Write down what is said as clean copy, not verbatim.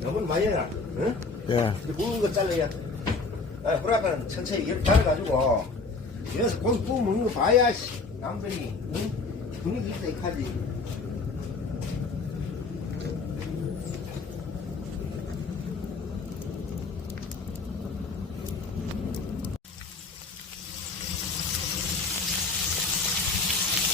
너무 많이 해라. 응? 예. 이제 묵은 거 잘라야. 아, 호락가는 천천히 이렇게 잘라가지고, 여기서 고기 구워 먹는 거 봐야, 씨. 남들이, 응? 분위기 있다, 이 카지.